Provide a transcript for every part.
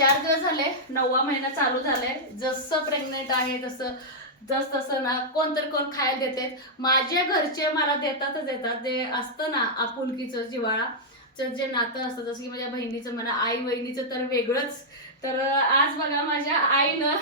4 दिवस झाले, 9वा महिना चालू झालाय. जसं प्रेग्नेंट आहे तसं ना कोणतरी कोण खायला देते. माझ्या घरचे मला देतातच देतात. ते असतं ना आपुलकीचं जिव्हाळाचं जे नातं असतं, जसं की माझ्या बहिणीचं म्हणा, आई बहिणीचं तर वेगळंच. तर आज बघा माझ्या आईनं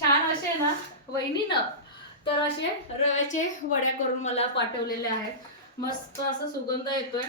छान असे ना, वहिनीनं तर असे रव्याचे वड्या करून मला पाठवलेले आहेत. मस्त असं सुगंध येतोय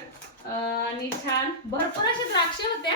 आणि छान भरपूर असे द्राक्ष होते.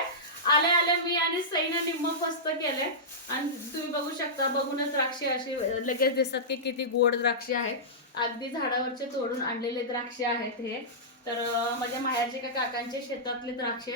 आले आले मी आणि सईनं निम्म फस्त केले आणि तुम्ही बघू शकता, बघूनच द्राक्षे असे लगेच दिसतात की किती गोड द्राक्षे आहेत. अगदी झाडावरचे तोडून आणलेले द्राक्षे आहेत हे. तर माझ्या माहेरचे काकांचे शेतातले द्राक्षे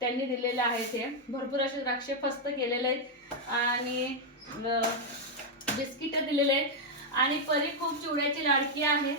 त्यांनी दिलेले आहेत. हे भरपूर असे द्राक्षे फस्त केलेले आहेत आणि बिस्किट दिलेले आहेत. आणि परी खूप चिवड्याची लाडकी आहे.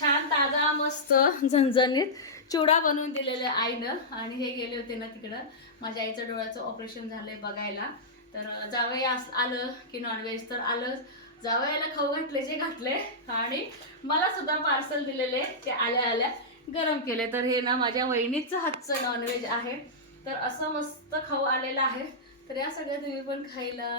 छान ताजा मस्त झणझणीत चिवडा बनवून दिलेला आईनं. आणि हे गेले होते ना तिकडं, माझ्या आईचं डोळ्याचं ऑपरेशन झालंय बघायला. तर जावई आलं की नॉनव्हेज तर आलं, जावयाला खाऊ घातले जे घातले आणि मला सुद्धा पार्सल दिलेले ते आल्या आल्या गरम केले. तर हे ना माझ्या वहिनीचं हातचं नॉनव्हेज आहे. तर असं मस्त खाऊ आलेलं आहे. तर या सगळ्या तुम्ही पण खायला